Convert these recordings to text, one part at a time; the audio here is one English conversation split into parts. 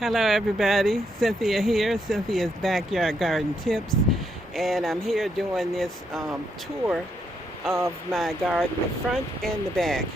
Hello, everybody. Cynthia here, Cynthia's Backyard Garden Tips. And I'm here doing this tour of my garden, the front and the back.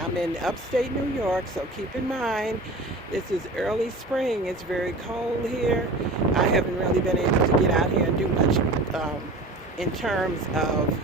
I'm in upstate New York, so keep in mind this is early spring. It's very cold here. I haven't really been able to get out here and do much in terms of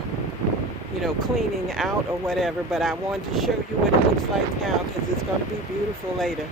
cleaning out or whatever, but I wanted to show you what it looks like now because it's going to be beautiful later.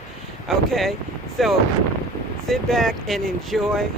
Okay, so sit back and enjoy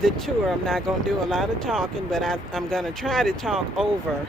the tour. I'm not going to do a lot of talking, but I'm going to try to talk over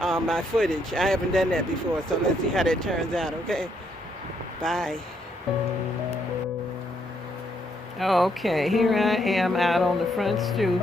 my footage. I haven't done that before, so let's see how that turns out, okay? Bye. Okay, here I am out on the front stoop,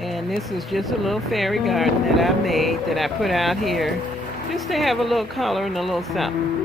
and this is just a little fairy garden that I made that I put out here just to have a little color and a little something.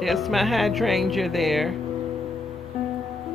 That's my hydrangea there.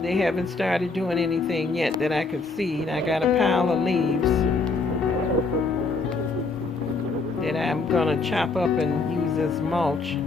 They haven't started doing anything yet that I could see. And I got a pile of leaves that I'm gonna chop up and use as mulch.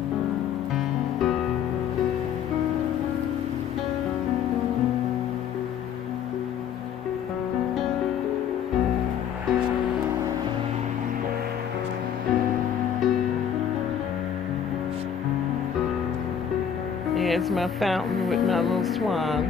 There's my fountain with my little swan.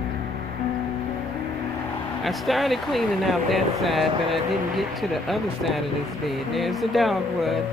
I started cleaning out that side, but I didn't get to the other side of this bed. There's the dogwood.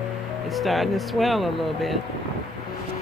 It's starting to swell a little bit. You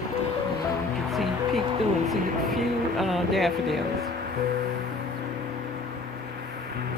can see, peek through and see a few daffodils.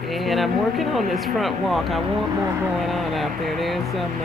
And I'm working on this front walk. I want more going on out there. There's some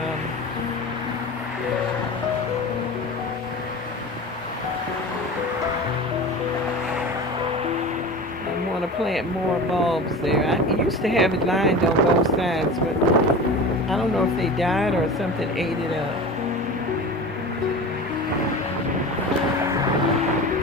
to plant more bulbs there. I used to have it lined on both sides, but I don't know if they died or something ate it up.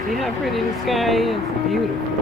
See how pretty the sky is? Beautiful.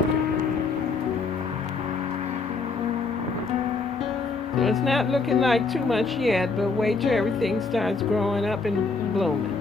So it's not looking like too much yet, but wait till everything starts growing up and blooming.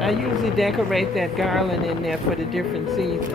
I usually decorate that garland in there for the different seasons,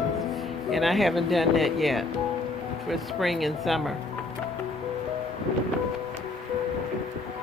and I haven't done that yet for spring and summer.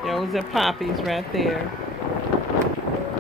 Those are poppies right there.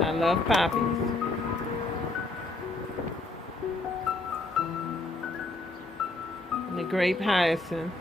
I love poppies. And the grape hyacinths.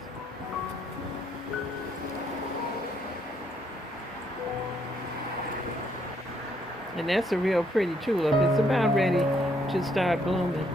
And that's a real pretty tulip. It's about ready to start blooming.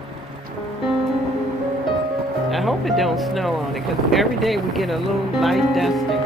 I hope it don't snow on it, because every day we get a little light dusting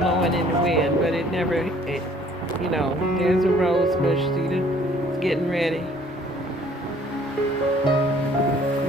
blowing in the wind, but it never, there's a rose bush, see it's getting ready.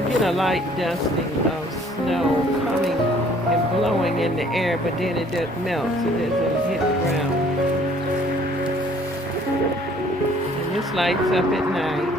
We get a light dusting of snow coming and blowing in the air, but then it doesn't melt, so it doesn't hit the ground. This lights up at night.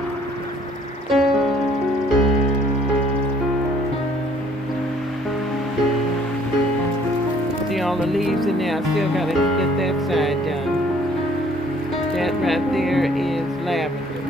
See all the leaves in there. I still gotta get that side done. That right there is lavender.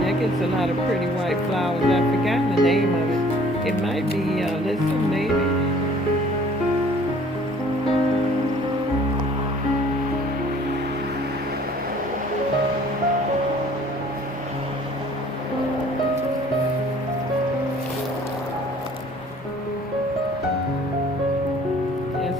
That gets a lot of pretty white flowers. I've forgotten the name of it. It might be listen, maybe.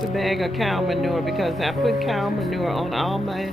A bag of cow manure, because I put cow manure on all my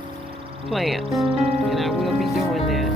plants, and I will be doing that.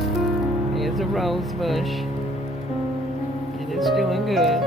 Here's a rose bush, and it's doing good.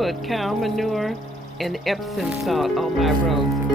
put cow manure and Epsom salt on my roses.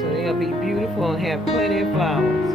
So they'll be beautiful and have plenty of flowers.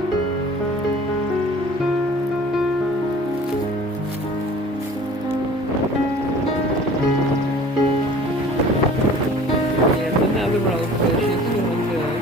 There's another rose bush. It's doing good.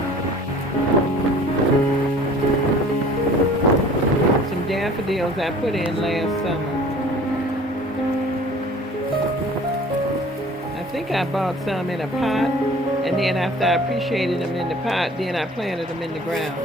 Some daffodils I put in last summer. I think I bought some in a pot, and then after I appreciated them in the pot, then I planted them in the ground.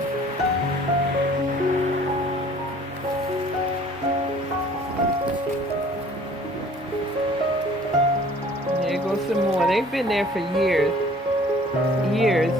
There goes some more. They've been there for years,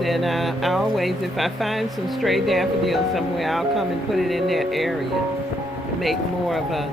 and I always, if I find some stray daffodils somewhere, I'll come and put it in that area to make more of an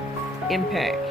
impact.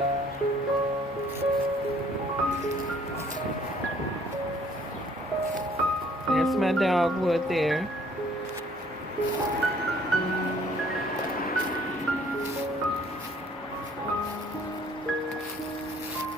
That's my dogwood there.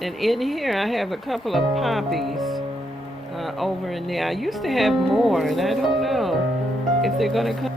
And in here I have a couple of poppies over in there. I used to have more, and I don't know if they're gonna come.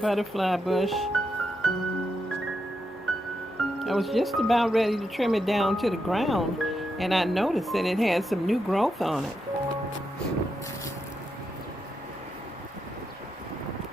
Butterfly bush. I was just about ready to trim it down to the ground, and I noticed that it had some new growth on it.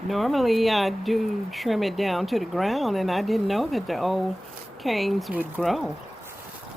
Normally I do trim it down to the ground, and I didn't know that the old canes would grow,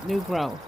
new growth.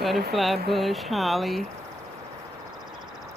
Butterfly bush, holly,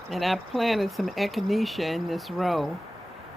and I planted some echinacea in this row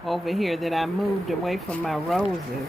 over here that I moved away from my roses,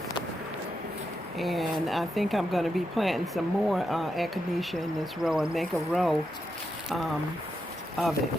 and I think I'm going to be planting some more echinacea in this row and make a row of it.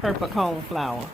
Purple coneflower.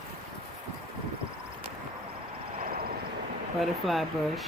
butterfly bush.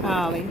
Holly.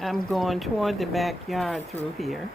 I'm going toward the backyard through here.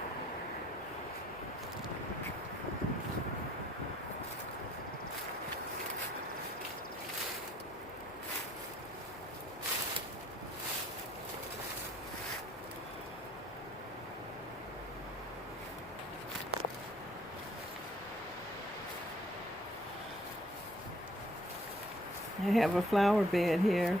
I have a flower bed here,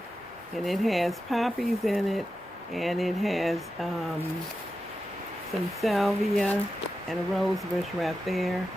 and it has poppies in it, and it has some salvia and a rose bush right there,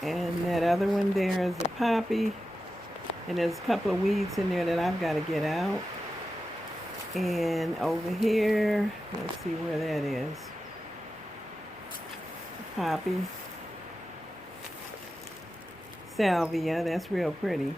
and that other one there is a poppy, and there's a couple of weeds in there that I've got to get out. And over here, let's see where that is. Poppy, salvia, that's real pretty.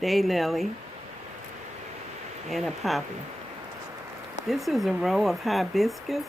Daylily, and a poppy. This is a row of hibiscus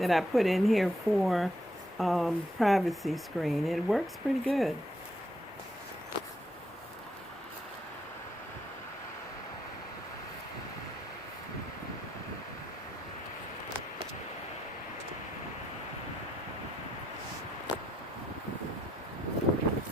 that I put in here for privacy screen. It works pretty good.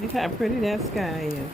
Look how pretty that sky is.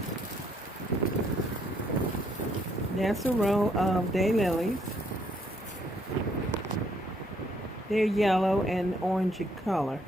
That's a row of daylilies. They're yellow and orangey color.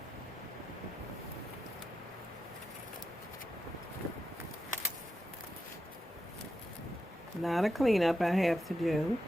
A lot of cleanup I have to do.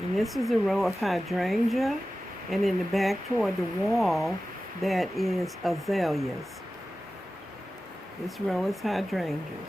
And this is a row of hydrangea, and in the back toward the wall, that is azaleas. This row is hydrangeas.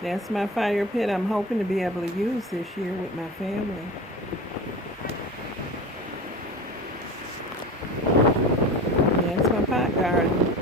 That's my fire pit I'm hoping to be able to use this year with my family. That's my pot garden.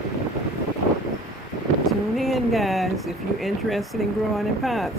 Tune in, guys, if you're interested in growing in pots.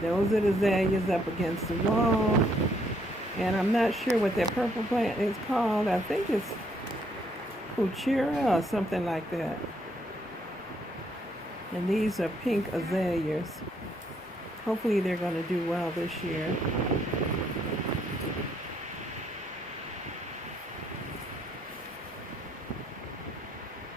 Those are the azaleas up against the wall. And I'm not sure what that purple plant is called. I think it's Puchera or something like that. And these are pink azaleas. Hopefully they're going to do well this year.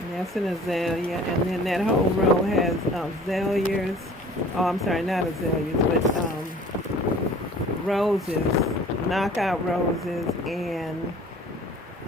And that's an azalea. And then that whole row has azaleas. Oh, I'm sorry, not azaleas, but roses, knockout roses, and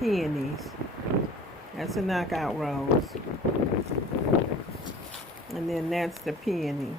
peonies. That's a knockout rose. And then that's the peony,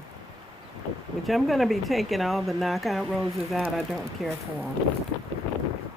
which I'm going to be taking all the knockout roses out. I don't care for them.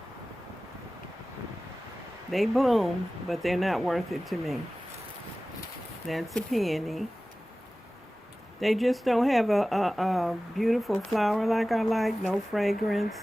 They bloom, but they're not worth it to me. That's a peony. They just don't have a beautiful flower like I like, no fragrance.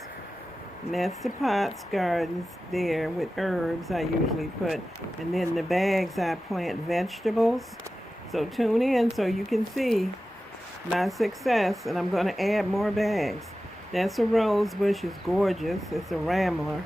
And that's the pots gardens there with herbs I usually put. And then the bags I plant vegetables. So tune in so you can see my success. And I'm going to add more bags. That's a rose bush, it's gorgeous. It's a rambler.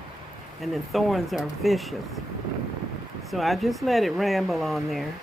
And the thorns are vicious. So I just let it ramble on there.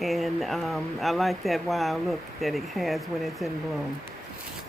And I like that wild look that it has when it's in bloom.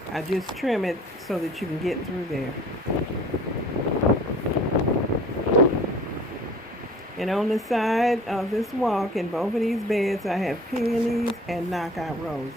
I just trim it so that you can get through there. And on the side of this walk in both of these beds, I have peonies and knockout roses.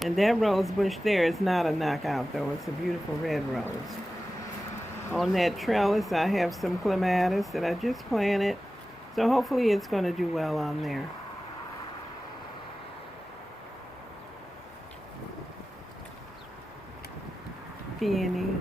And that rose bush there is not a knockout though, it's a beautiful red rose. On that trellis, I have some clematis that I just planted. So hopefully it's going to do well on there. Peony.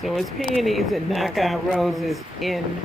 So it's peonies and knockout roses in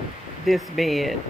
this bed.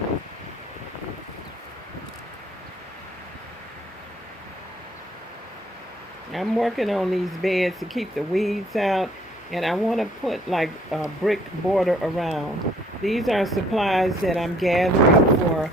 I'm working on these beds to keep the weeds out, and I want to put like a brick border around. These are supplies that I'm gathering for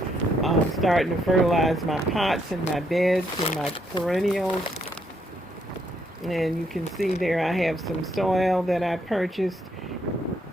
starting to fertilize my pots and my beds and my perennials. And you can see there I have some soil that I purchased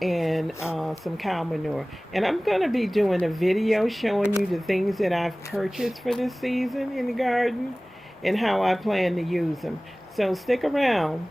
and some cow manure. And I'm going to be doing a video showing you the things that I've purchased for this season in the garden and how I plan to use them. So stick around.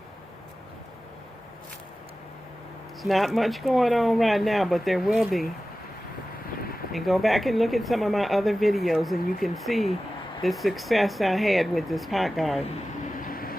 It's not much going on right now, but there will be. And go back and look at some of my other videos and you can see the success I had with this pot garden.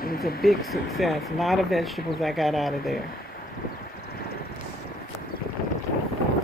It was a big success. A lot of vegetables I got out of there.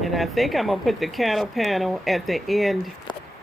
And I think I'm going to put the cattle panel at the end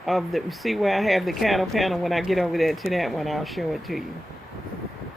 of the, see where I have the cattle panel. When I get over there to that one, I'll show it to you.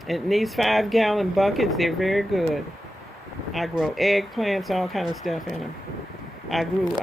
And these 5-gallon buckets, they're very good. I grow eggplants, all kind of stuff in them. I grew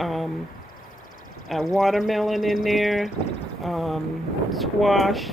a watermelon in there, squash.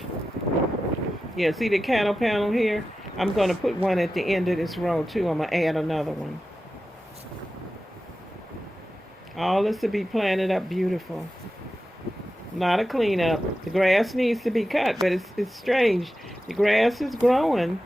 Yeah, see the cattle panel here? I'm going to put one at the end of this row too. I'm going to add another one. All this to be planted up beautiful. A lot of cleanup. The grass needs to be cut, but it's strange. The grass is growing,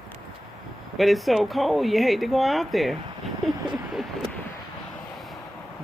but it's so cold you hate to go out there.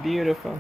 Beautiful.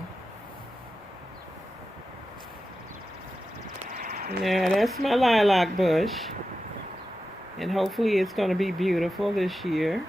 Now that's my lilac bush. And hopefully it's going to be beautiful this year.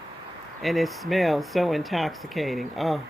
And it smells so intoxicating. Oh.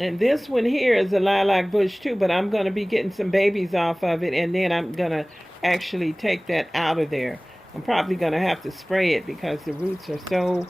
And this one here is a lilac bush too, but I'm going to be getting some babies off of it, and then I'm going to actually take that out of there. I'm probably going to have to spray it because the roots are so,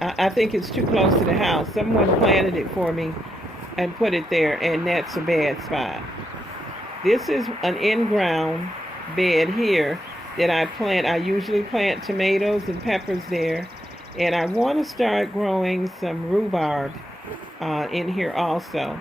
I think it's too close to the house. Someone planted it for me and put it there, and that's a bad spot. This is an in-ground bed here that I plant. I usually plant tomatoes and peppers there, and I want to start growing some rhubarb in here also.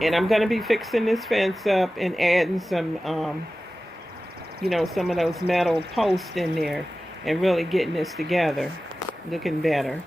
And I'm going to be fixing this fence up and adding some, you know, some of those metal posts in there and really getting this together, looking better.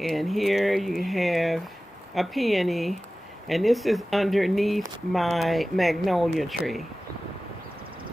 And here you have a peony, and this is underneath my magnolia tree.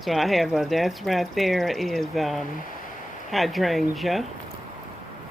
So I have a, that's right there is hydrangea.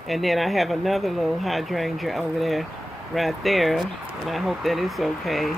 And then I have another little hydrangea over there, right there, and I hope that it's okay.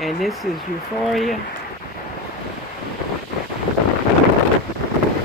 And this is euphorbia.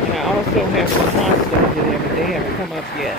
And I also have some hosta over there, but they haven't come up yet.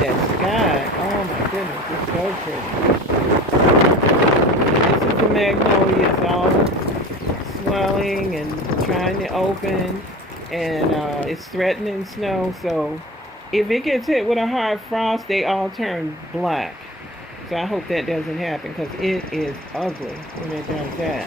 That sky, oh my goodness, it's so pretty. And this is the magnolia, it's all swelling and trying to open, and it's threatening snow, so if it gets hit with a hard frost, they all turn black. So I hope that doesn't happen because it is ugly when it does that.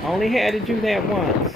I only had to do that once.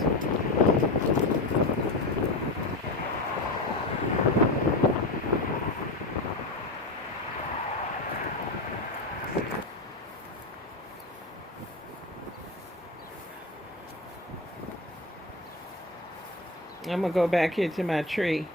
I'm going to go back here to my tree.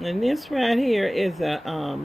And this right here is a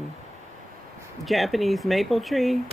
Japanese maple tree.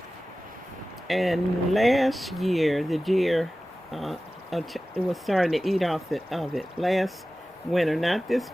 And last year, the deer, it was starting to eat off of it. Last winter, not this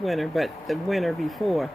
winter, but the winter before.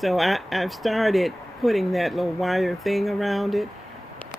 So I've started putting that little wire thing around it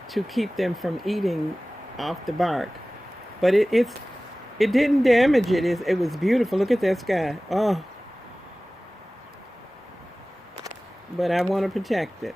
to keep them from eating off the bark. But it didn't damage it. It was beautiful. Look at that sky. Oh, but I want to protect it.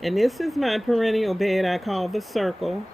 And this is my perennial bed I call the circle.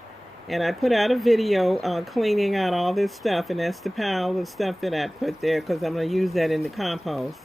And I put out a video cleaning out all this stuff, and that's the pile of stuff that I put there because I'm going to use that in the compost.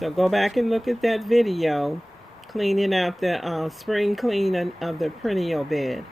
So go back and look at that video cleaning out the spring clean of the perennial bed.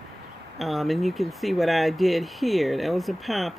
And you can see what I did here. That was a poppy.